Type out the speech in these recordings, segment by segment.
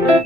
Halo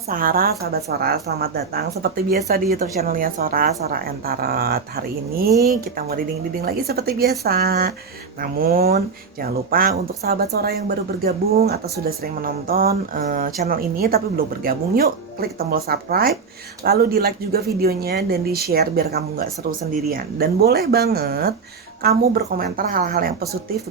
Sarah, sahabat Sora, selamat datang seperti biasa di YouTube channelnya Sora, Sora and Tarot. Hari ini kita mau reading lagi seperti biasa. Namun jangan lupa untuk sahabat Sora yang baru bergabung atau sudah sering menonton channel ini tapi belum bergabung, yuk klik tombol subscribe, lalu di like juga videonya dan di share biar kamu nggak seru sendirian. Dan boleh banget kamu berkomentar hal-hal yang positif di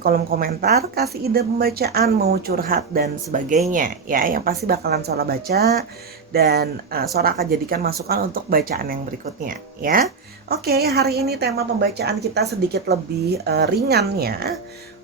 kolom komentar, kasih ide pembacaan, mau curhat dan sebagainya ya, yang pasti bakalan Sora baca dan Sora akan jadikan masukan untuk bacaan yang berikutnya ya. Oke, hari ini tema pembacaan kita sedikit lebih ringan ya.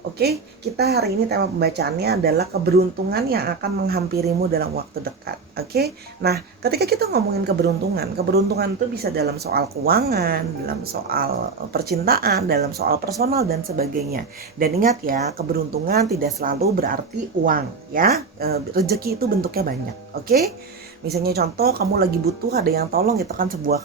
Oke, kita hari ini tema pembacaannya adalah keberuntungan yang akan menghampirimu dalam waktu dekat. Oke, nah ketika kita ngomongin keberuntungan itu bisa dalam soal keuangan, dalam soal percintaan, dalam soal personal dan sebagainya. Dan ingat ya, keberuntungan tidak selalu berarti uang ya. Rezeki itu bentuknya banyak. Oke. Misalnya contoh kamu lagi butuh ada yang tolong, itu kan sebuah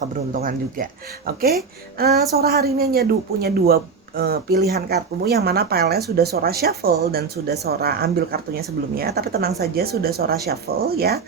keberuntungan juga. Oke, Sora hari ini punya dua pilihan kartumu, yang mana filenya sudah Sora shuffle dan sudah Sora ambil kartunya sebelumnya, tapi tenang saja sudah Sora shuffle ya.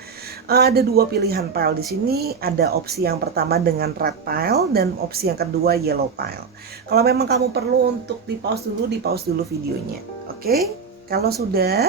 Ada dua pilihan pile di sini, ada opsi yang pertama dengan red pile dan opsi yang kedua yellow pile. Kalau memang kamu perlu untuk di pause dulu videonya. Oke? Kalau sudah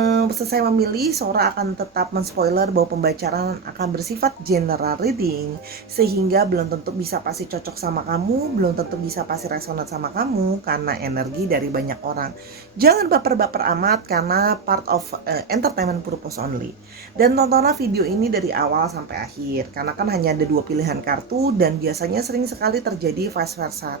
selesai memilih, Sora akan tetap menspoiler bahwa pembacaan akan bersifat general reading, sehingga belum tentu bisa pasti cocok sama kamu, belum tentu bisa pasti resonate sama kamu karena energi dari banyak orang. Jangan baper-baper amat karena part of entertainment purpose only. Dan tontonlah video ini dari awal sampai akhir, karena kan hanya ada dua pilihan kartu dan biasanya sering sekali terjadi vice versa,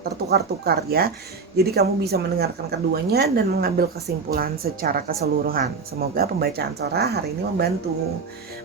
tertukar-tukar ya. Jadi kamu bisa mendengarkan keduanya dan mengambil kesimpulan secara keseluruhan. Semoga pembacaan Sora hari ini membantu.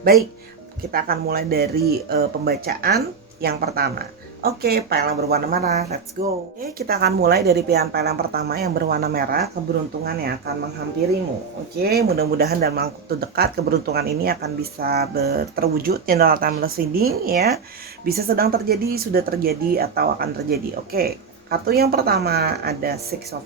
Baik, kita akan mulai dari pembacaan yang pertama. Oke, pile yang berwarna merah, let's go. Oke, kita akan mulai dari pilihan pile yang pertama yang berwarna merah, keberuntungan yang akan menghampirimu. Oke, mudah-mudahan dalam waktu dekat keberuntungan ini akan bisa terwujud. General timeless reading ya, bisa sedang terjadi, sudah terjadi, atau akan terjadi. Oke, kartu yang pertama ada Six of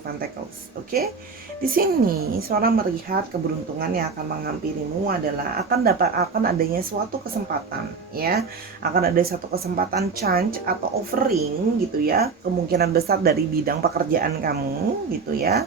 Pentacles. Oke. Di sini Sora melihat keberuntungan yang akan menghampirimu adalah akan adanya suatu kesempatan ya. Akan ada satu kesempatan chance atau offering gitu ya. Kemungkinan besar dari bidang pekerjaan kamu gitu ya.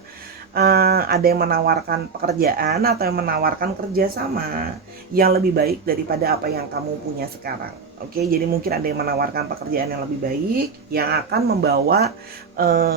Ada yang menawarkan pekerjaan atau yang menawarkan kerjasama yang lebih baik daripada apa yang kamu punya sekarang. Oke, jadi mungkin ada yang menawarkan pekerjaan yang lebih baik yang akan membawa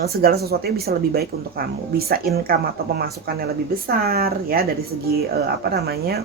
segala sesuatunya bisa lebih baik untuk kamu, bisa income atau pemasukan yang lebih besar ya dari segi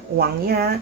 uangnya.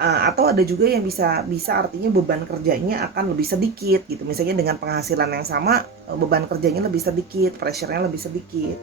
Atau ada juga yang bisa artinya beban kerjanya akan lebih sedikit gitu. Misalnya dengan penghasilan yang sama, beban kerjanya lebih sedikit, pressure-nya lebih sedikit.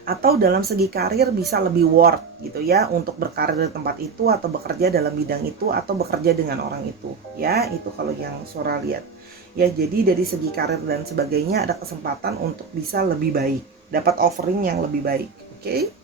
Atau dalam segi karir bisa lebih worth gitu ya, untuk berkarir di tempat itu atau bekerja dalam bidang itu atau bekerja dengan orang itu ya. Itu kalau yang Sora lihat ya. Jadi dari segi karir dan sebagainya ada kesempatan untuk bisa lebih baik, dapat offering yang lebih baik. Oke.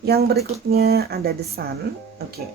Yang berikutnya ada The Sun. Oke.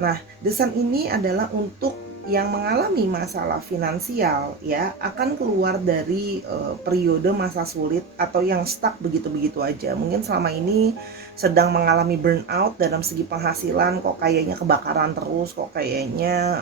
Nah, The Sun ini adalah untuk yang mengalami masalah finansial ya, akan keluar dari periode masa sulit atau yang stuck begitu-begitu aja. Mungkin selama ini sedang mengalami burnout dalam segi penghasilan, kok kayaknya kebakaran terus, kok kayaknya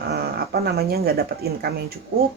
nggak dapat income yang cukup.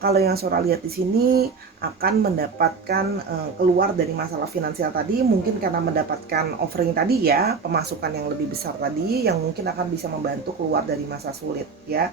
Kalau yang Sora lihat di sini akan mendapatkan keluar dari masalah finansial tadi, mungkin karena mendapatkan offering tadi ya, pemasukan yang lebih besar tadi yang mungkin akan bisa membantu keluar dari masa sulit ya.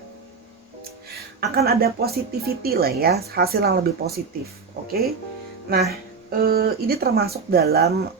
Akan ada positivity lah ya, hasil yang lebih positif. Oke. Nah, ini termasuk dalam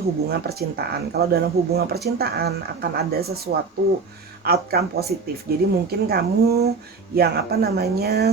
hubungan percintaan. Kalau dalam hubungan percintaan akan ada sesuatu outcome positif. Jadi mungkin kamu yang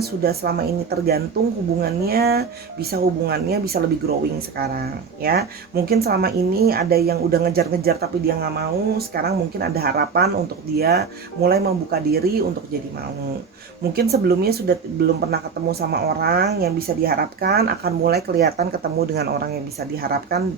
sudah selama ini tergantung hubungannya bisa lebih growing sekarang ya. Mungkin selama ini ada yang udah ngejar-ngejar tapi dia nggak mau, sekarang mungkin ada harapan untuk dia mulai membuka diri untuk jadi mau. Mungkin sebelumnya sudah belum pernah ketemu sama orang yang bisa diharapkan, akan mulai kelihatan ketemu dengan orang yang bisa diharapkan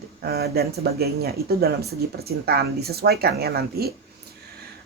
dan sebagainya. Itu dalam segi percintaan, disesuaikan ya nanti.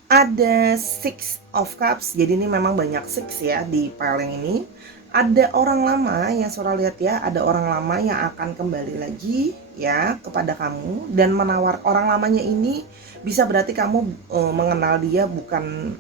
Ada Six of Cups, jadi ini memang banyak six ya di pile yang ini. ada orang lama yang Sora lihat ya, ada orang lama yang akan kembali lagi ya kepada kamu dan menawar. Orang lamanya ini bisa berarti kamu mengenal dia bukan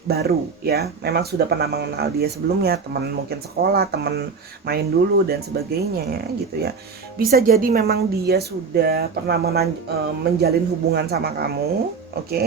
baru ya, memang sudah pernah mengenal dia sebelumnya, teman mungkin sekolah, teman main dulu dan sebagainya ya gitu ya. Bisa jadi memang dia sudah pernah menjalin hubungan sama kamu, oke?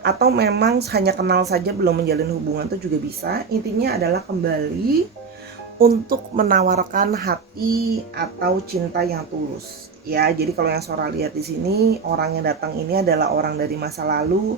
Atau memang hanya kenal saja belum menjalin hubungan, itu juga bisa. Intinya adalah kembali untuk menawarkan hati atau cinta yang tulus ya. Jadi kalau yang Sora lihat di sini, orang yang datang ini adalah orang dari masa lalu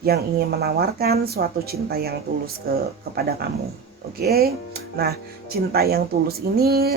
yang ingin menawarkan suatu cinta yang tulus kepada kamu. Oke. Nah, cinta yang tulus ini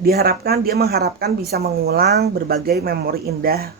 dia mengharapkan bisa mengulang berbagai memori indah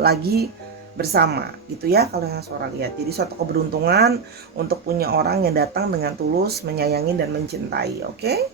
lagi bersama gitu ya, kalau yang Sora lihat. Jadi suatu keberuntungan untuk punya orang yang datang dengan tulus menyayangi dan mencintai. Oke.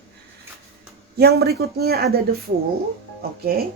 Yang berikutnya ada The Fool. Oke.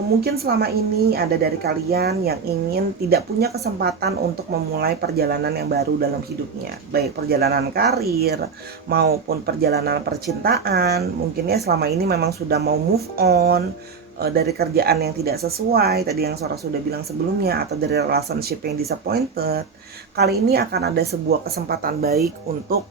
Mungkin selama ini ada dari kalian yang ingin tidak punya kesempatan untuk memulai perjalanan yang baru dalam hidupnya, baik perjalanan karir maupun perjalanan percintaan. Mungkin ya selama ini memang sudah mau move on dari kerjaan yang tidak sesuai, tadi yang Sora sudah bilang sebelumnya, atau dari relationship yang disappointed. Kali ini akan ada sebuah kesempatan baik untuk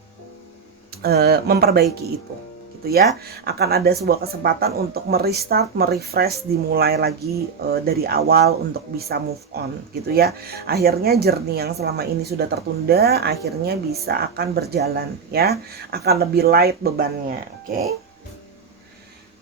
memperbaiki itu gitu ya. Akan ada sebuah kesempatan untuk merestart, merefresh, dimulai lagi dari awal untuk bisa move on gitu ya. Akhirnya journey yang selama ini sudah tertunda akhirnya bisa akan berjalan ya, akan lebih light bebannya. Oke.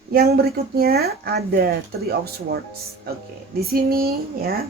Yang berikutnya ada Three of Swords. Oke. Di sini ya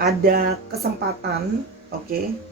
ada kesempatan, oke.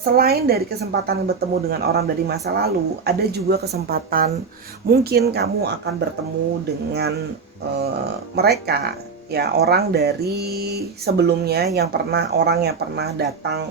Selain dari kesempatan bertemu dengan orang dari masa lalu, ada juga kesempatan mungkin kamu akan bertemu dengan mereka ya, orang dari sebelumnya orang yang pernah datang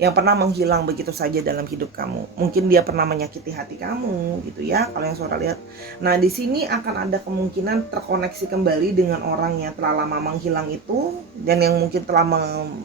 yang pernah menghilang begitu saja dalam hidup kamu. Mungkin dia pernah menyakiti hati kamu gitu ya, kalau yang Sora lihat. Nah, di sini akan ada kemungkinan terkoneksi kembali dengan orang yang telah lama menghilang itu, dan yang mungkin telah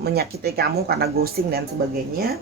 menyakiti kamu karena ghosting dan sebagainya.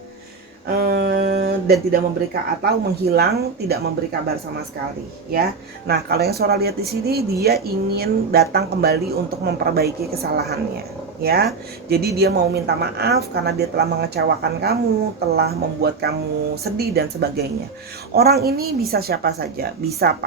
Dan tidak memberikan atau menghilang, tidak memberi kabar sama sekali ya. Nah, kalau yang Sora lihat di sini, dia ingin datang kembali untuk memperbaiki kesalahannya ya. Jadi dia mau minta maaf karena dia telah mengecewakan kamu, telah membuat kamu sedih dan sebagainya. Orang ini bisa siapa saja, bisa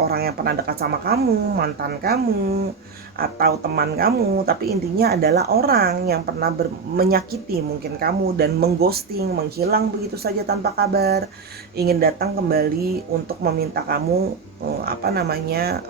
orang yang pernah dekat sama kamu, mantan kamu, atau teman kamu, tapi intinya adalah orang yang pernah menyakiti mungkin kamu dan mengghosting, menghilang begitu saja tanpa kabar, ingin datang kembali untuk meminta kamu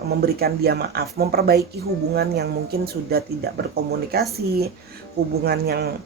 memberikan dia maaf, memperbaiki hubungan yang mungkin sudah tidak berkomunikasi, hubungan yang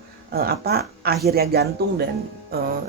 akhirnya gantung dan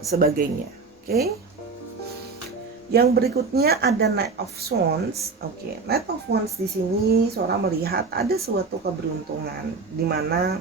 sebagainya. Oke. Yang berikutnya ada Knight of Wands. Oke, Knight of Wands di sini Sora melihat ada suatu keberuntungan di mana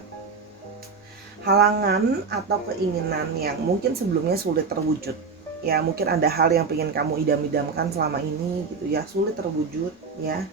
halangan atau keinginan yang mungkin sebelumnya sulit terwujud. Ya, mungkin ada hal yang pengen kamu idam-idamkan selama ini gitu ya, sulit terwujud ya.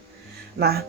Nah,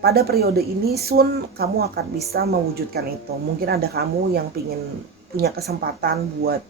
pada periode ini soon kamu akan bisa mewujudkan itu. Mungkin ada kamu yang pengen punya kesempatan buat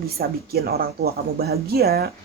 bisa bikin orang tua kamu bahagia.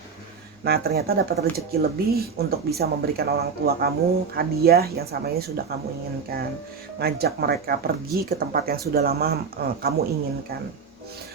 Nah, ternyata dapat rezeki lebih untuk bisa memberikan orang tua kamu hadiah yang sama ini sudah kamu inginkan, ngajak mereka pergi ke tempat yang sudah lama kamu inginkan.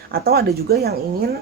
Atau ada juga yang ingin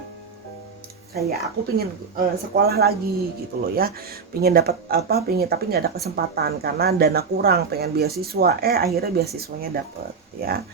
kayak aku pengen sekolah lagi gitu loh ya, pengen dapat tapi nggak ada kesempatan karena dana kurang, pengen beasiswa, akhirnya beasiswanya dapat ya.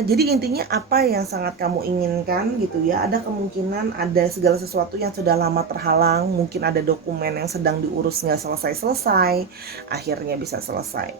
Jadi intinya apa yang sangat kamu inginkan gitu ya, ada kemungkinan ada segala sesuatu yang sudah lama terhalang, mungkin ada dokumen yang sedang diurus nggak selesai-selesai, akhirnya bisa selesai.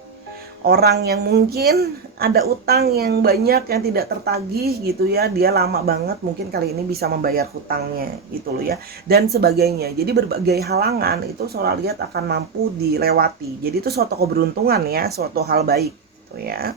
Orang yang mungkin ada utang yang banyak yang tidak tertagih gitu ya, dia lama banget, mungkin kali ini bisa membayar hutangnya gitu loh ya, dan sebagainya. Jadi berbagai halangan itu Sora lihat akan mampu dilewati. Jadi itu suatu keberuntungan ya, suatu hal baik gitu ya.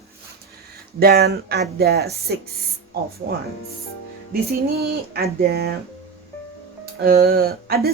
Dan ada Six of Wands. Di sini ada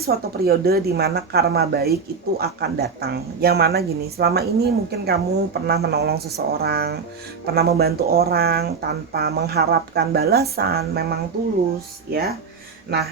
suatu periode di mana karma baik itu akan datang. Yang mana gini, selama ini mungkin kamu pernah menolong seseorang, pernah membantu orang tanpa mengharapkan balasan, memang tulus ya. Nah,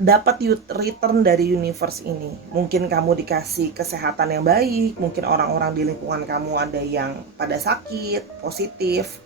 dapat return dari universe ini. Mungkin kamu dikasih kesehatan yang baik, mungkin orang-orang di lingkungan kamu ada yang pada sakit, positif,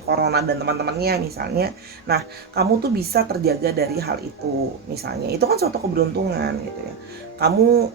corona dan teman-temannya misalnya. Nah, kamu tuh bisa terjaga dari hal itu. Misalnya, itu kan suatu keberuntungan gitu ya. Kamu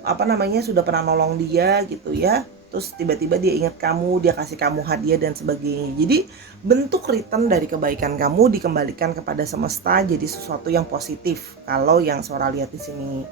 sudah pernah nolong dia gitu ya. Terus tiba-tiba dia ingat kamu, dia kasih kamu hadiah dan sebagainya. Jadi bentuk return dari kebaikan kamu dikembalikan kepada semesta jadi sesuatu yang positif. Kalau yang Sora lihat di sini.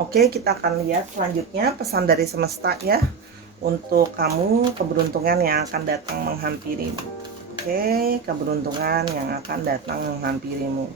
Oke, kita akan lihat selanjutnya pesan dari semesta ya. Untuk kamu, keberuntungan yang akan datang menghampirimu. Oke, keberuntungan yang akan datang menghampirimu.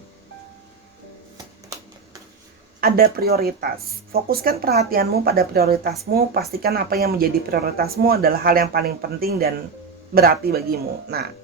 Ada prioritas. Fokuskan perhatianmu pada prioritasmu. Pastikan apa yang menjadi prioritasmu adalah hal yang paling penting dan berarti bagimu. Nah,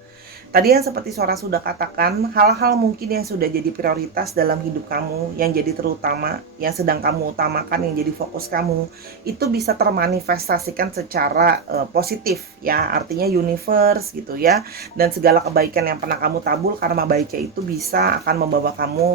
tadi yang seperti Sora sudah katakan, hal-hal mungkin yang sudah jadi prioritas dalam hidup kamu, yang jadi terutama, yang sedang kamu utamakan, yang jadi fokus kamu, itu bisa termanifestasikan secara positif ya, artinya universe gitu ya, dan segala kebaikan yang pernah kamu tabur karma baiknya itu bisa akan membawa kamu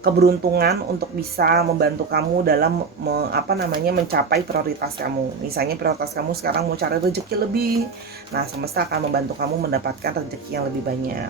keberuntungan untuk bisa membantu kamu dalam mencapai prioritas kamu. Misalnya prioritas kamu sekarang mau cari rezeki lebih, nah semesta akan membantu kamu mendapatkan rezeki yang lebih banyak.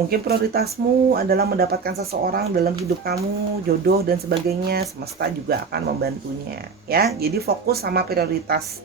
Mungkin prioritasmu adalah mendapatkan seseorang dalam hidup kamu, jodoh dan sebagainya, semesta juga akan membantunya ya. Jadi fokus sama prioritas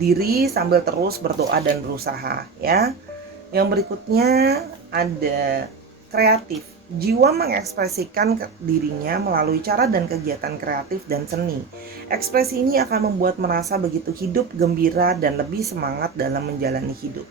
diri sambil terus berdoa dan berusaha ya. Yang berikutnya ada kreatif. Jiwa mengekspresikan dirinya melalui cara dan kegiatan kreatif dan seni. Ekspresi ini akan membuat merasa begitu hidup, gembira, dan lebih semangat dalam menjalani hidup.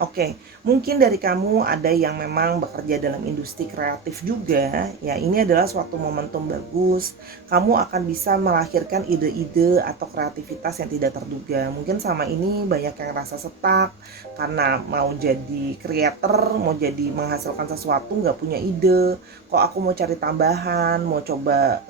Oke, mungkin dari kamu ada yang memang bekerja dalam industri kreatif juga, ya ini adalah suatu momentum bagus. Kamu akan bisa melahirkan ide-ide atau kreativitas yang tidak terduga. Mungkin sama ini banyak yang rasa stuck karena mau jadi creator, mau jadi menghasilkan sesuatu nggak punya ide. Kok aku mau cari tambahan, mau coba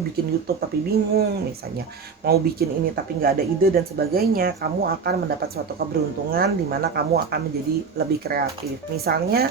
bikin YouTube tapi bingung misalnya. Mau bikin ini tapi nggak ada ide dan sebagainya. Kamu akan mendapat suatu keberuntungan di mana kamu akan menjadi lebih kreatif. Misalnya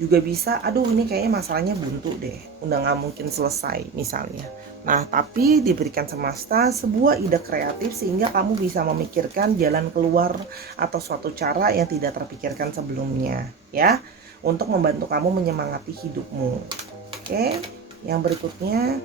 juga bisa, aduh ini kayaknya masalahnya buntu deh, udah nggak mungkin selesai misalnya. Nah, tapi diberikan semesta sebuah ide kreatif sehingga kamu bisa memikirkan jalan keluar atau suatu cara yang tidak terpikirkan sebelumnya ya, untuk membantu kamu menyemangati hidupmu. Oke, yang berikutnya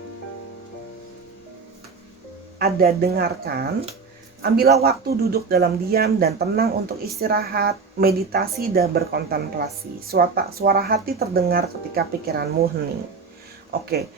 ada dengarkan. Ambillah waktu duduk dalam diam dan tenang untuk istirahat, meditasi dan berkontemplasi. Suara hati terdengar ketika pikiranmu hening. Oke,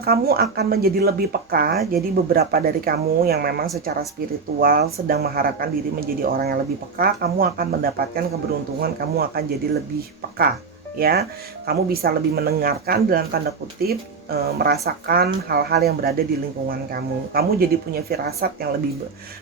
kamu akan menjadi lebih peka. Jadi beberapa dari kamu yang memang secara spiritual sedang mengharapkan diri menjadi orang yang lebih peka, kamu akan mendapatkan keberuntungan, kamu akan jadi lebih peka. Ya, kamu bisa lebih mendengarkan dalam tanda kutip, merasakan hal-hal yang berada di lingkungan kamu. Kamu jadi punya firasat yang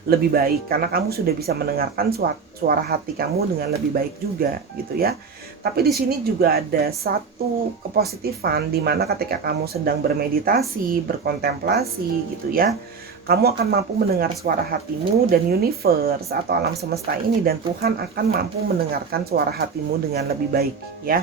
lebih baik karena kamu sudah bisa mendengarkan suara hati kamu dengan lebih baik juga gitu ya. Tapi di sini juga ada satu kepositifan di mana ketika kamu sedang bermeditasi, berkontemplasi gitu ya, kamu akan mampu mendengar suara hatimu dan universe atau alam semesta ini dan Tuhan akan mampu mendengarkan suara hatimu dengan lebih baik ya.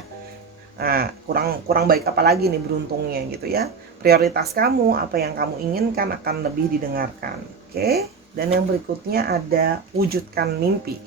Nah, kurang baik apa lagi nih beruntungnya gitu ya. Prioritas kamu, apa yang kamu inginkan akan lebih didengarkan. Oke? Dan yang berikutnya ada wujudkan mimpi.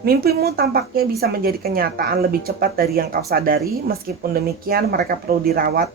Mimpimu tampaknya bisa menjadi kenyataan lebih cepat dari yang kau sadari. Meskipun demikian, mereka perlu dirawat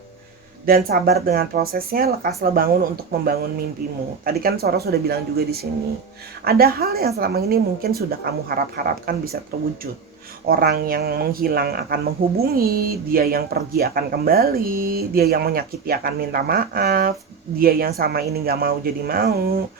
dan sabar dengan prosesnya. Lekaslah bangun untuk membangun mimpimu. Tadi kan Sora sudah bilang juga di sini. Ada hal yang selama ini mungkin sudah kamu harapkan bisa terwujud. Orang yang menghilang akan menghubungi, dia yang pergi akan kembali, dia yang menyakiti akan minta maaf, dia yang sama ini gak mau jadi mau,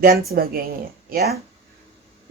dan sebagainya ya.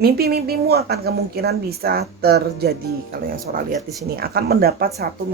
Mimpi-mimpimu akan kemungkinan bisa terjadi. Kalau yang Sora lihat di sini akan mendapat satu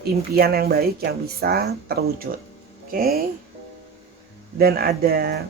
impian yang baik yang bisa terwujud. Oke. Dan ada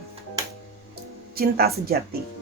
cinta sejati.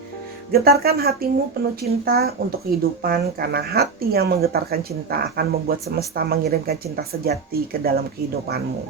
Getarkan hatimu penuh cinta untuk kehidupan, karena hati yang menggetarkan cinta akan membuat semesta mengirimkan cinta sejati ke dalam kehidupanmu.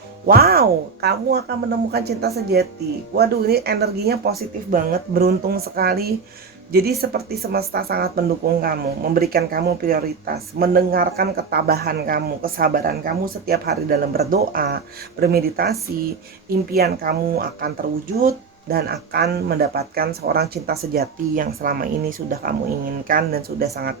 Wow, kamu akan menemukan cinta sejati. Waduh, ini energinya positif banget, beruntung sekali. Jadi seperti semesta sangat mendukung kamu, memberikan kamu prioritas, mendengarkan ketabahan kamu, kesabaran kamu setiap hari dalam berdoa, bermeditasi. Impian kamu akan terwujud dan akan mendapatkan seorang cinta sejati yang selama ini sudah kamu inginkan dan sudah sangat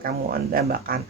kamu dambakan.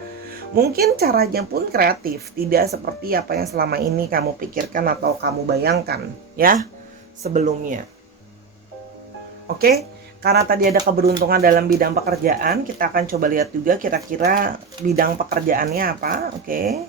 Mungkin caranya pun kreatif, tidak seperti apa yang selama ini kamu pikirkan atau kamu bayangkan ya sebelumnya. Oke, karena tadi ada keberuntungan dalam bidang pekerjaan, kita akan coba lihat juga kira-kira bidang pekerjaannya apa. Oke,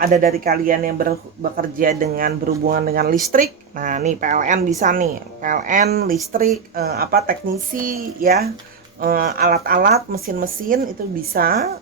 ada dari kalian yang bekerja dengan berhubungan dengan listrik. Nah, nih PLN bisa nih, PLN listrik, teknisi ya, alat-alat, mesin-mesin itu bisa.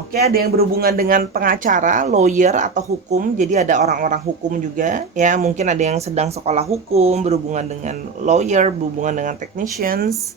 Oke, ada yang berhubungan dengan pengacara, lawyer atau hukum. Jadi ada orang-orang hukum juga ya. Mungkin ada yang sedang sekolah hukum, berhubungan dengan lawyer, berhubungan dengan technicians.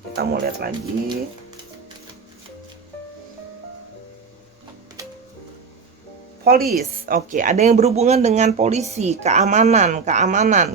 Kita mau lihat lagi. Polis, oke, ada yang berhubungan dengan polisi, keamanan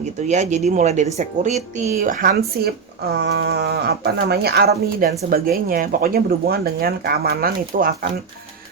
gitu ya. Jadi mulai dari security, hansip, army dan sebagainya. Pokoknya berhubungan dengan keamanan itu akan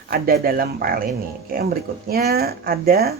ada dalam file ini. Oke, yang berikutnya ada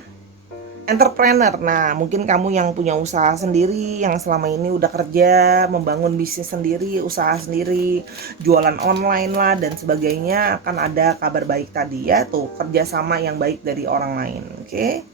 entrepreneur. Nah, mungkin kamu yang punya usaha sendiri, yang selama ini udah kerja, membangun bisnis sendiri, usaha sendiri, jualan online lah dan sebagainya, akan ada kabar baik tadi ya, tuh kerjasama yang baik dari orang lain. Oke.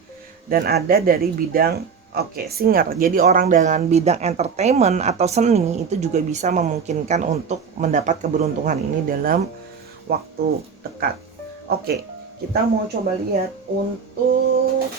Dan ada dari bidang singer. Jadi orang dengan bidang entertainment atau seni itu juga bisa memungkinkan untuk mendapat keberuntungan ini dalam waktu dekat. Oke, kita mau coba lihat untuk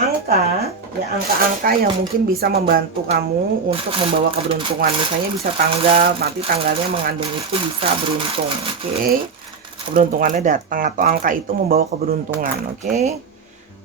angka-angka yang mungkin bisa membantu kamu untuk membawa keberuntungan. Misalnya bisa tanggal, nanti tanggalnya mengandung itu bisa beruntung. Oke. Keberuntungannya datang atau angka itu membawa keberuntungan. Oke.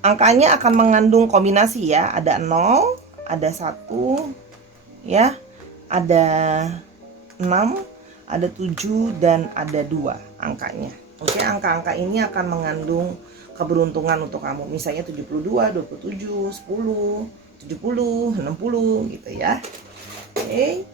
Angkanya akan mengandung kombinasi ya. Ada 0, ada 1 ya. Ada 6, ada 7 dan ada 2 angkanya. Oke, angka-angka ini akan mengandung keberuntungan untuk kamu. Misalnya 72, 27, 10, 70, 60 gitu ya. Oke.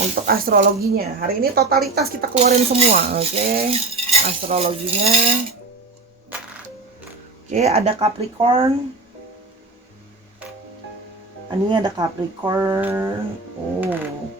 Untuk astrologinya, hari ini totalitas kita keluarin semua. Oke. Astrologinya. Oke, ada Capricorn. Ini ada Capricorn. Oh.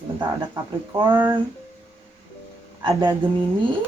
Sebentar, ada Capricorn. Ada Gemini.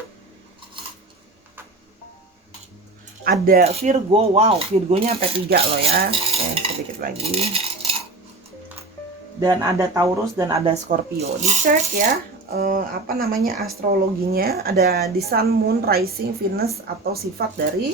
Ada Virgo, wow, Virgonya sampai 3 loh ya. Oke, sedikit lagi. Dan ada Taurus dan ada Scorpio. Dicek ya, astrologinya. Ada di Sun, Moon, Rising, Venus atau sifat dari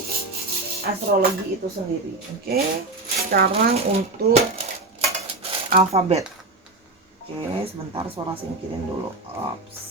astrologi itu sendiri. Oke, sekarang untuk alfabet. Oke, sebentar suara singkirin dulu. Ops.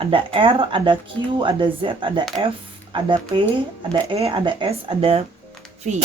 Ada R, ada Q, ada Z, ada F, ada P, ada E, ada S, ada V.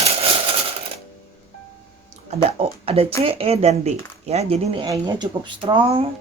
Ada O, ada C, E, dan D. Ya, jadi ini E-nya cukup strong.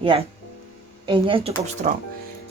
Ya, E-nya cukup strong.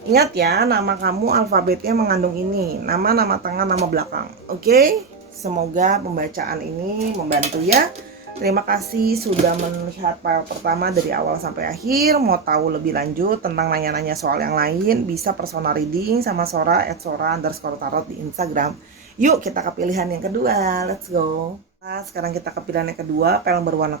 Ingat ya, nama kamu alfabetnya mengandung ini. Nama tangan, nama belakang. Oke? Semoga pembacaan ini membantu ya. Terima kasih sudah melihat file pertama dari awal sampai akhir. Mau tahu lebih lanjut tentang nanya-nanya soal yang lain, bisa personal reading sama Sora @sora_tarot di Instagram. Yuk kita ke pilihan yang kedua. Let's go. Nah, sekarang kita ke pilihan yang kedua, file berwarna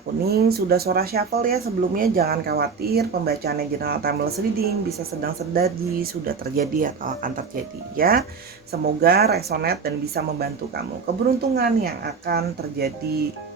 kuning. Sudah Sora shuffle ya sebelumnya, jangan khawatir. Pembacaannya general timeless reading, bisa sedang terjadi, sudah terjadi atau akan terjadi ya. Semoga resonate dan bisa membantu kamu. Keberuntungan yang akan terjadi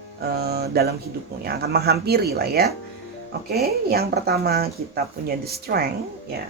dalam hidupmu yang akan menghampiri lah ya. Oke, yang pertama kita punya the strength ya.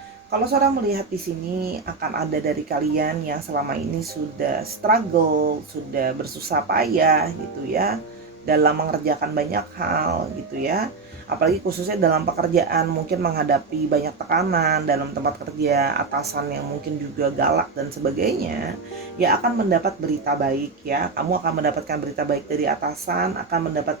Kalau Sora melihat di sini akan ada dari kalian yang selama ini sudah struggle, sudah bersusah payah gitu ya dalam mengerjakan banyak hal gitu ya. apalagi khususnya dalam pekerjaan, mungkin menghadapi banyak tekanan dalam tempat kerja, atasan yang mungkin juga galak dan sebagainya, ya akan mendapat berita baik ya. Kamu akan mendapatkan berita baik dari atasan, akan mendapat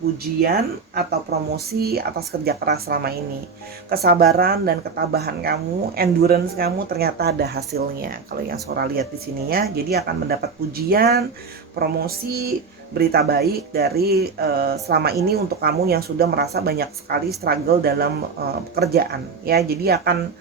pujian atau promosi atas kerja keras selama ini. Kesabaran dan ketabahan kamu, endurance kamu ternyata ada hasilnya. Kalau yang Sora lihat di sini ya, jadi akan mendapat pujian, promosi, berita baik dari selama ini untuk kamu yang sudah merasa banyak sekali struggle dalam pekerjaan ya. Jadi akan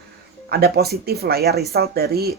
ada positif lah ya result dari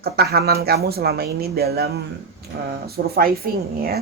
ketahanan kamu selama ini dalam surviving ya.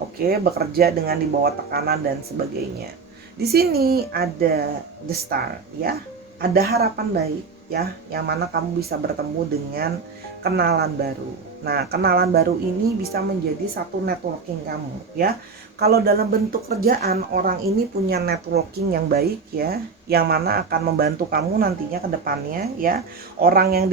Oke, bekerja dengan di bawah tekanan dan sebagainya. Di sini ada the star ya. Ada harapan baik ya, yang mana kamu bisa bertemu dengan kenalan baru. Nah, kenalan baru ini bisa menjadi satu networking kamu ya. Kalau dalam bentuk kerjaan, orang ini punya networking yang baik ya, yang mana akan membantu kamu nantinya ke depannya ya. Orang yang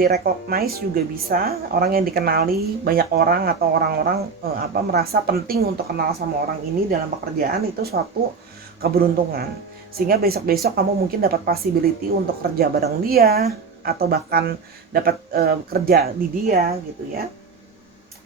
direcognize juga bisa, orang yang dikenali banyak orang atau orang-orang merasa penting untuk kenal sama orang ini dalam pekerjaan, itu suatu keberuntungan. Sehingga besok-besok kamu mungkin dapat possibility untuk kerja bareng dia atau bahkan dapat kerja di dia gitu ya.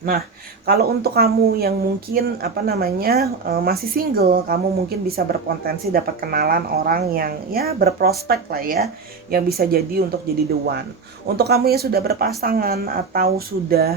Nah, kalau untuk kamu yang mungkin masih single, kamu mungkin bisa berpotensi dapat kenalan orang yang ya berprospek lah ya, yang bisa jadi untuk jadi the one. Untuk kamu yang sudah berpasangan atau sudah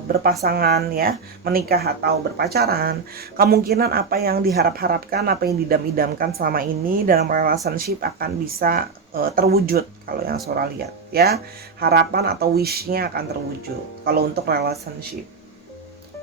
berpasangan ya, menikah atau berpacaran, kemungkinan apa yang diharap-harapkan, apa yang didam-idamkan selama ini dalam relationship akan bisa terwujud. Kalau yang Sora lihat ya, harapan atau wishnya akan terwujud kalau untuk relationship.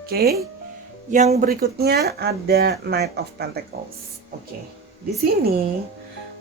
Oke, yang berikutnya ada Knight of Pentacles. Oke, di sini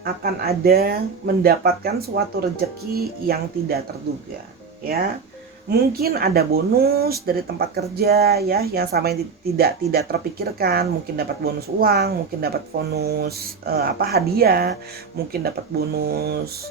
akan ada mendapatkan suatu rezeki yang tidak terduga ya. Mungkin ada bonus dari tempat kerja ya, yang sama yang tidak terpikirkan. Mungkin dapat bonus uang, mungkin dapat bonus hadiah, mungkin dapat bonus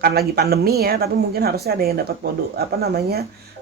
kan lagi pandemi ya, tapi mungkin harusnya ada yang dapat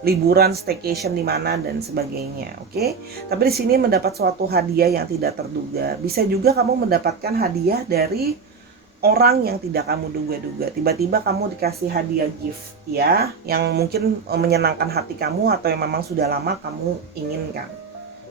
liburan staycation di mana dan sebagainya. Oke, tapi di sini mendapat suatu hadiah yang tidak terduga. Bisa juga kamu mendapatkan hadiah dari orang yang tidak kamu duga-duga. Tiba-tiba kamu dikasih hadiah gift ya, yang mungkin menyenangkan hati kamu atau yang memang sudah lama kamu inginkan.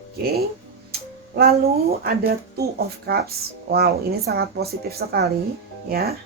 Oke. Lalu ada Two of Cups. Wow, ini sangat positif sekali ya.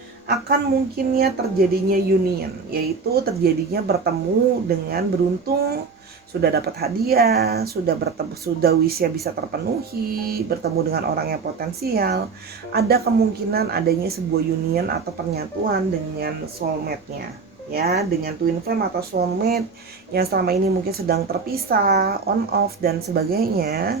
Akan mungkinnya terjadinya union, yaitu terjadinya bertemu dengan beruntung, sudah dapat hadiah, sudah wisnya bisa terpenuhi, bertemu dengan orang yang potensial. Ada kemungkinan adanya sebuah union atau pernyatuan dengan soulmate-nya ya, dengan twin flame atau soulmate yang selama ini mungkin sedang terpisah, on off dan sebagainya,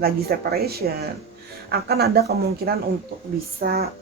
lagi separation. Akan ada kemungkinan untuk bisa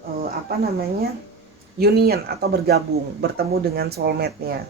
union atau bergabung, bertemu dengan soulmate-nya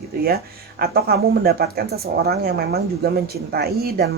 gitu ya. Atau kamu mendapatkan seseorang yang memang juga mencintai, dan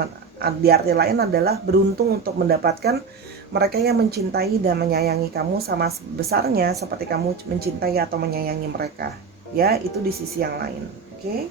di arti lain adalah beruntung untuk mendapatkan mereka yang mencintai dan menyayangi kamu sama besarnya seperti kamu mencintai atau menyayangi mereka ya. Itu di sisi yang lain. Oke.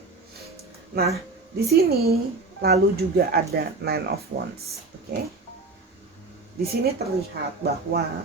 Nah, di sini lalu juga ada Nine of Wands. Oke. Di sini terlihat bahwa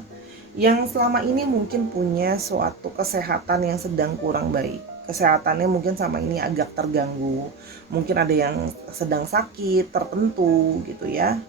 yang selama ini mungkin punya suatu kesehatan yang sedang kurang baik. Kesehatannya mungkin sama ini agak terganggu. Mungkin ada yang sedang sakit tertentu gitu ya.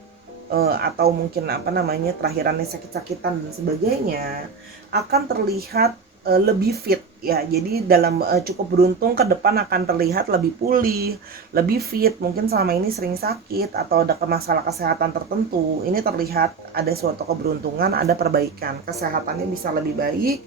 Atau mungkin terakhirannya sakit-sakitan dan sebagainya. Akan terlihat lebih fit ya. Jadi dalam cukup beruntung, ke depan akan terlihat lebih pulih, lebih fit. Mungkin selama ini sering sakit atau ada masalah kesehatan tertentu. Ini terlihat ada suatu keberuntungan, ada perbaikan. Kesehatannya bisa lebih baik,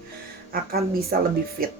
akan bisa lebih fit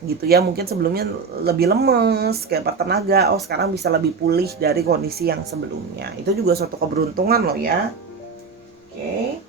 gitu ya. Mungkin sebelumnya lebih lemes, kayak bertenaga, sekarang bisa lebih pulih dari kondisi yang sebelumnya. Itu juga suatu keberuntungan loh ya. Oke.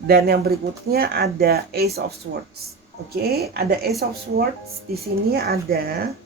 Dan yang berikutnya ada Ace of Swords. Oke, ada Ace of Swords. Di sini ada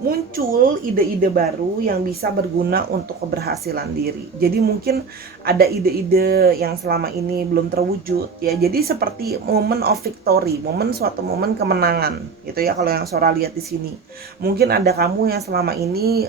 muncul ide-ide baru yang bisa berguna untuk keberhasilan diri. Jadi mungkin ada ide-ide yang selama ini belum terwujud ya. Jadi seperti momen of victory, suatu momen kemenangan gitu ya. Kalau yang Sora lihat di sini, mungkin ada kamu yang selama ini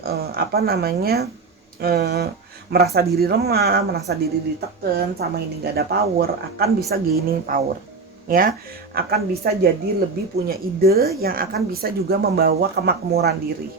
eh, merasa diri lemah, merasa diri ditekan, sama ini gak ada power, akan bisa gaining power, ya, akan bisa jadi lebih punya ide yang akan bisa juga membawa kemakmuran diri,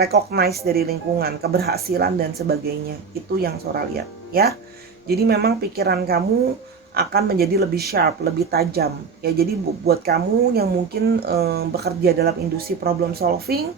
recognize dari lingkungan, keberhasilan dan sebagainya. Itu yang Sora lihat, ya. Jadi memang pikiran kamu akan menjadi lebih sharp, lebih tajam. Ya, jadi buat kamu yang mungkin bekerja dalam industri problem solving,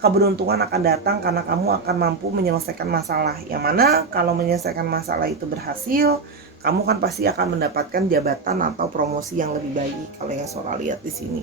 keberuntungan akan datang karena kamu akan mampu menyelesaikan masalah. Yang mana kalau menyelesaikan masalah itu berhasil, kamu kan pasti akan mendapatkan jabatan atau promosi yang lebih baik. Kalau yang Sora lihat di sini,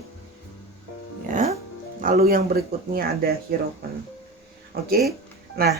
ya. Lalu yang berikutnya ada Hierophant. Oke. Nah,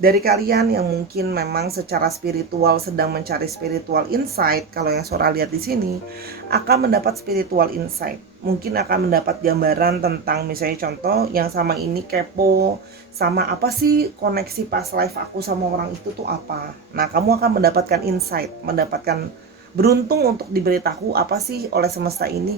dari kalian yang mungkin memang secara spiritual sedang mencari spiritual insight, kalau yang Sora lihat di sini akan mendapat spiritual insight. Mungkin akan mendapat gambaran tentang misalnya contoh yang sama ini kepo sama apa sih koneksi past life aku sama orang itu tuh apa. Nah, kamu akan mendapatkan insight, mendapatkan beruntung untuk diberitahu apa sih oleh semesta ini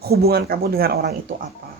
hubungan kamu dengan orang itu apa.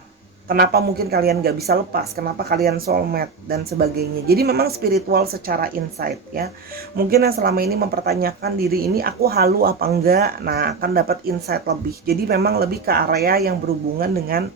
Kenapa mungkin kalian gak bisa lepas, kenapa kalian soulmate dan sebagainya. Jadi memang spiritual secara insight, ya. Mungkin yang selama ini mempertanyakan diri ini, aku halu apa enggak, nah akan dapat insight lebih. Jadi memang lebih ke area yang berhubungan dengan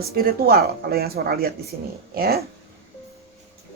spiritual. Kalau yang Sora lihat di sini, ya,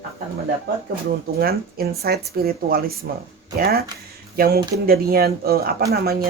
akan mendapat keberuntungan insight spiritualisme, ya, yang mungkin jadinya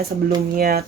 sebelumnya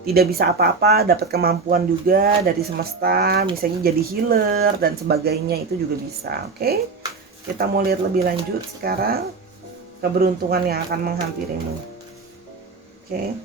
tidak bisa apa-apa, dapat kemampuan juga dari semesta, misalnya jadi healer dan sebagainya, itu juga bisa. Oke, kita mau lihat lebih lanjut sekarang keberuntungan yang akan menghampirimu. Oke,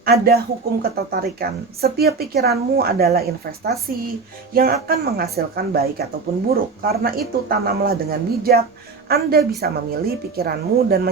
ada hukum ketertarikan. Setiap pikiranmu adalah investasi yang akan menghasilkan baik ataupun buruk. Karena itu tanamlah dengan bijak. Anda bisa memilih pikiranmu dan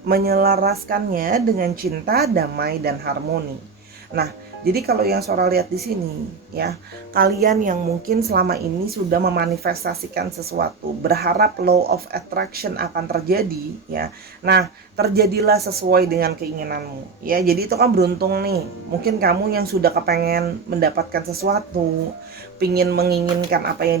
menyelaraskannya dengan cinta, damai, dan harmoni. Nah, jadi kalau yang Sora lihat di sini, ya, kalian yang mungkin selama ini sudah memanifestasikan sesuatu, berharap law of attraction akan terjadi, ya. Nah, terjadilah sesuai dengan keinginanmu, ya. Jadi itu kan beruntung nih. Mungkin kamu yang sudah kepengen mendapatkan sesuatu, pingin menginginkan apa yang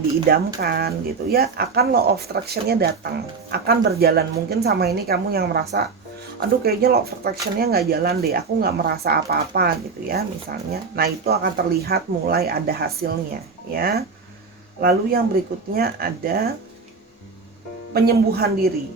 diidamkan, gitu, ya, akan law of attraction-nya datang, akan berjalan. Mungkin sama ini kamu yang merasa, aduh kayaknya law of attraction-nya nggak jalan deh, aku nggak merasa apa-apa gitu ya misalnya. Nah, itu akan terlihat mulai ada hasilnya, ya. Lalu yang berikutnya ada penyembuhan diri.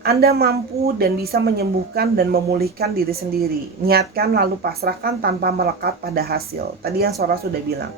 Anda mampu dan bisa menyembuhkan dan memulihkan diri sendiri. Niatkan lalu pasrahkan tanpa melekat pada hasil. Tadi yang Sora sudah bilang,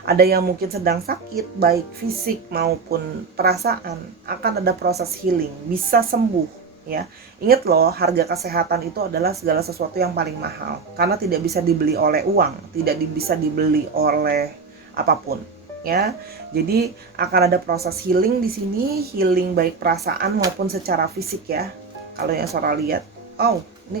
ada yang mungkin sedang sakit, baik fisik maupun perasaan, akan ada proses healing, bisa sembuh, ya. Ingat loh, harga kesehatan itu adalah segala sesuatu yang paling mahal, karena tidak bisa dibeli oleh uang, tidak bisa dibeli oleh apapun, ya. Jadi akan ada proses healing di sini, healing baik perasaan maupun secara fisik, ya. Kalau yang Sora lihat, oh, ini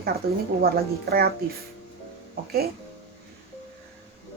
kartu ini keluar lagi, kreatif. Oke.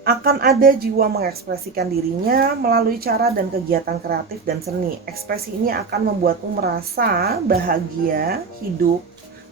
Akan ada jiwa mengekspresikan dirinya melalui cara dan kegiatan kreatif dan seni. Ekspresi ini akan membuatmu merasa bahagia, hidup,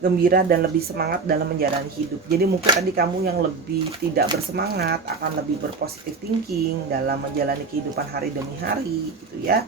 gembira, dan lebih semangat dalam menjalani hidup. Jadi mungkin tadi kamu yang lebih tidak bersemangat, akan lebih berpositif thinking dalam menjalani kehidupan hari demi hari, gitu ya.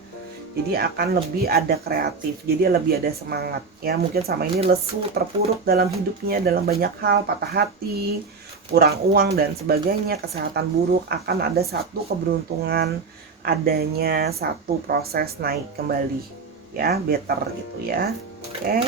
Jadi akan lebih ada kreatif, jadi lebih ada semangat, ya. Mungkin sama ini lesu, terpuruk dalam hidupnya, dalam banyak hal, patah hati, kurang uang dan sebagainya, kesehatan buruk, akan ada satu keberuntungan, adanya satu proses naik kembali, ya, better gitu ya. Oke.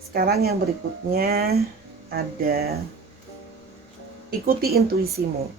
Sekarang yang berikutnya ada ikuti intuisimu.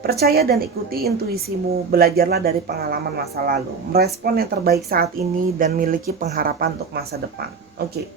Percaya dan ikuti intuisimu, belajarlah dari pengalaman masa lalu, merespon yang terbaik saat ini dan miliki pengharapan untuk masa depan. Oke.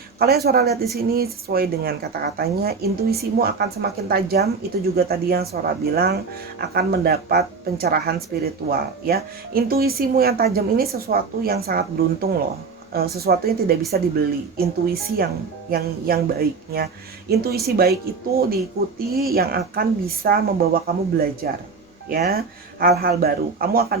Kalau yang Sora lihat di sini sesuai dengan kata-katanya, intuisimu akan semakin tajam. Itu juga tadi yang Sora bilang akan mendapat pencerahan spiritual, ya. Intuisimu yang tajam ini sesuatu yang sangat beruntung loh. Sesuatu yang tidak bisa dibeli, intuisi yang baiknya. Intuisi baik itu diikuti yang akan bisa membawa kamu belajar, ya, hal-hal baru. Kamu akan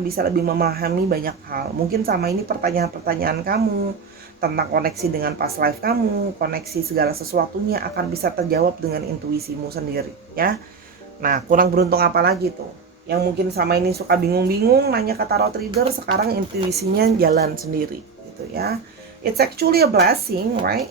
bisa lebih memahami banyak hal. Mungkin sama ini pertanyaan-pertanyaan kamu tentang koneksi dengan past life kamu, koneksi segala sesuatunya akan bisa terjawab dengan intuisimu sendiri, ya. Nah, kurang beruntung apa lagi tuh? Yang mungkin sama ini suka bingung-bingung nanya ke tarot reader, sekarang intuisinya jalan sendiri gitu ya. It's actually a blessing, right?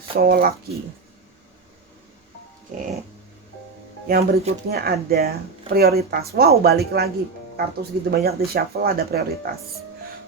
So lucky. Oke. Yang berikutnya ada prioritas. Wow, balik lagi. Kartu segitu banyak di shuffle, ada prioritas.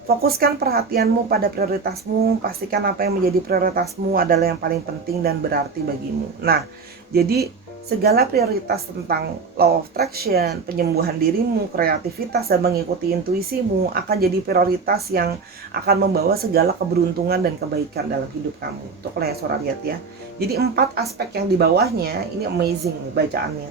Fokuskan perhatianmu pada prioritasmu. Pastikan apa yang menjadi prioritasmu adalah yang paling penting dan berarti bagimu. Nah, jadi segala prioritas tentang law of attraction, penyembuhan dirimu, kreativitas, dan mengikuti intuisimu akan jadi prioritas yang akan membawa segala keberuntungan dan kebaikan dalam hidup kamu. Itu kalau yang Sora lihat ya. Jadi 4 aspek yang di bawahnya ini amazing nih bacaannya.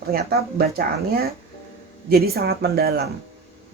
Ternyata bacaannya jadi sangat mendalam.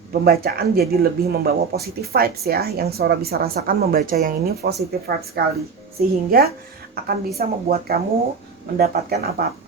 Pembacaan jadi lebih membawa positive vibes ya. Yang Sora bisa rasakan membaca yang ini positive vibes sekali. Sehingga akan bisa membuat kamu mendapatkan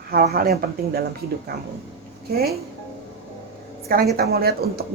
hal-hal yang penting dalam hidup kamu. Oke. Sekarang kita mau lihat untuk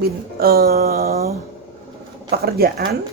pekerjaan.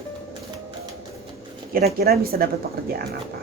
Kira-kira bisa dapat pekerjaan apa?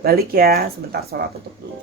Balik ya, sebentar Sora tutup dulu.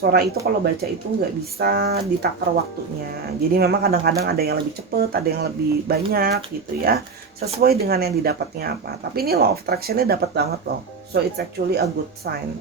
Sora itu kalau baca itu nggak bisa ditakar waktunya. Jadi memang kadang-kadang ada yang lebih cepet, ada yang lebih banyak gitu ya. Sesuai dengan yang didapatnya apa. Tapi ini law of attraction-nya dapat banget loh. So it's actually a good sign.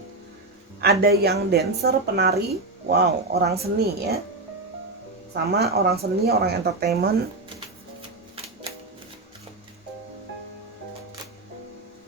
Ada yang dancer, penari, wow, orang seni ya. Sama orang seni, orang entertainment.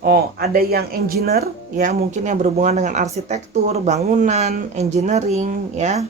Oh, ada yang engineer ya, mungkin yang berhubungan dengan arsitektur, bangunan, engineering ya.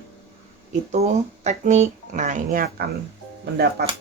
Itu teknik. Nah, ini akan mendapat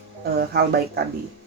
hal baik tadi.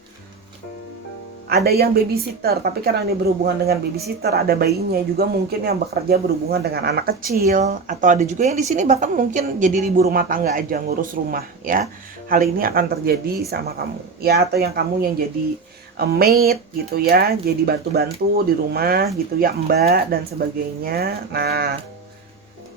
Ada yang babysitter, tapi karena ini berhubungan dengan babysitter, ada bayinya juga, mungkin yang bekerja berhubungan dengan anak kecil, atau ada juga yang di sini bahkan mungkin jadi ibu rumah tangga aja, ngurus rumah ya. Hal ini akan terjadi sama kamu ya, atau yang kamu yang jadi maid gitu ya, jadi bantu-bantu di rumah gitu ya, mbak dan sebagainya. Nah,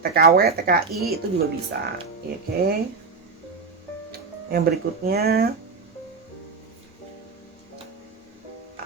TKW, TKI itu juga bisa ya, oke. Yang berikutnya,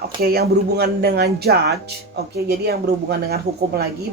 oke, yang berhubungan dengan judge. Oke, jadi yang berhubungan dengan hukum lagi,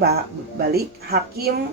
balik hakim,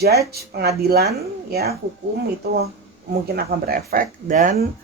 judge, pengadilan ya, hukum itu mungkin akan berefek. Dan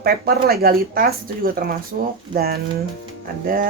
paper, legalitas itu juga termasuk. Dan ada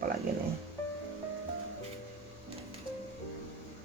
apa lagi nih,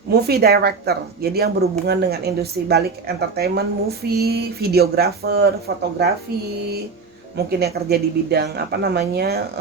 movie director, jadi yang berhubungan dengan industri, balik entertainment, movie, videographer, fotografi, mungkin yang kerja di bidang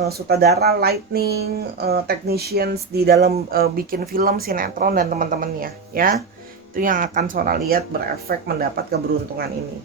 sutradara, lighting, technicians di dalam bikin film, sinetron dan teman-temannya ya. Itu yang akan Sora lihat berefek mendapat keberuntungan ini.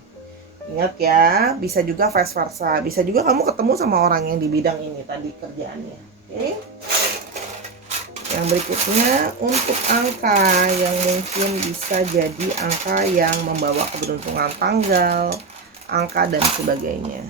Ingat ya, bisa juga vice versa, bisa juga kamu ketemu sama orang yang di bidang ini tadi kerjaannya. Oke. Yang berikutnya untuk angka yang mungkin bisa jadi angka yang membawa keberuntungan, tanggal, angka dan sebagainya.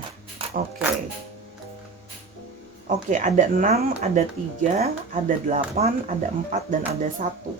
Oke, ada 6, ada 3, ada 8, ada 4 dan ada 1.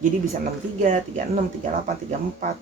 Jadi bisa 63, 36, 38, 34,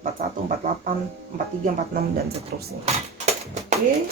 41, 48, 43, 46 dan seterusnya. Oke,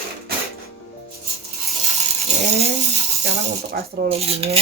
sekarang untuk astrologinya.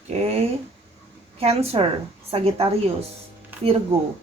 Oke, Cancer, Sagittarius, Virgo,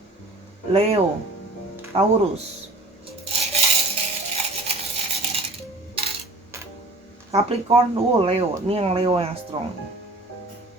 Leo, Taurus, Capricorn. Leo, ini yang Leo yang strong.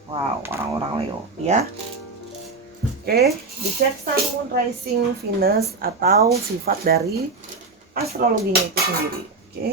Wow, orang-orang Leo ya. Oke, dicek Sun, Moon, Rising, Venus atau sifat dari astrologinya itu sendiri. Oke,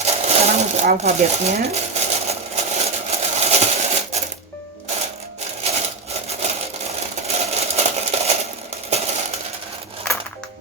sekarang untuk alfabetnya.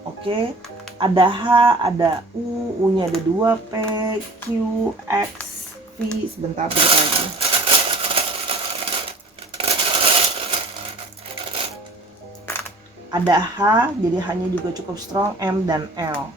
Oke, ada H, ada U-nya ada 2, P, Q, X, V, sebentar dikit lagi. Ada H, jadi H-nya juga cukup strong, M dan L.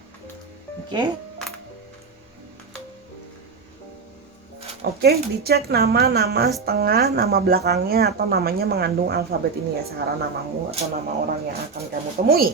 Oke, dicek nama setengah, nama belakangnya atau namanya mengandung alfabet ini ya, sehara namamu atau nama orang yang akan kamu temui.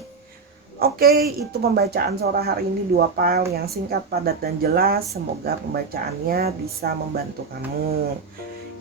Oke, itu pembacaan Sora hari ini, 2 file yang singkat, padat dan jelas. Semoga pembacaannya bisa membantu kamu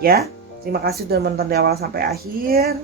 ya. Terima kasih sudah menonton dari awal sampai akhir.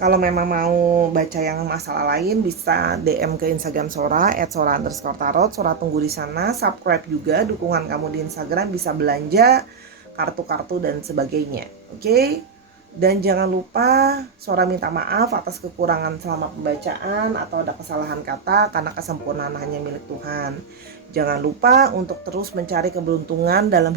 Kalau memang mau baca yang masalah lain bisa DM ke Instagram Sora @sora_tarot. Sora tunggu di sana. Subscribe juga, dukungan kamu di Instagram bisa belanja kartu-kartu dan sebagainya. Oke? Dan jangan lupa Sora minta maaf atas kekurangan selama pembacaan atau ada kesalahan kata karena kesempurnaan hanya milik Tuhan. Jangan lupa untuk terus mencari keberuntungan dalam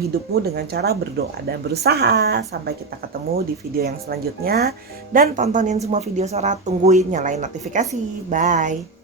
hidupmu dengan cara berdoa dan berusaha. Sampai kita ketemu di video yang selanjutnya. Dan tontonin semua video Sora, tungguin, nyalain notifikasi. Bye.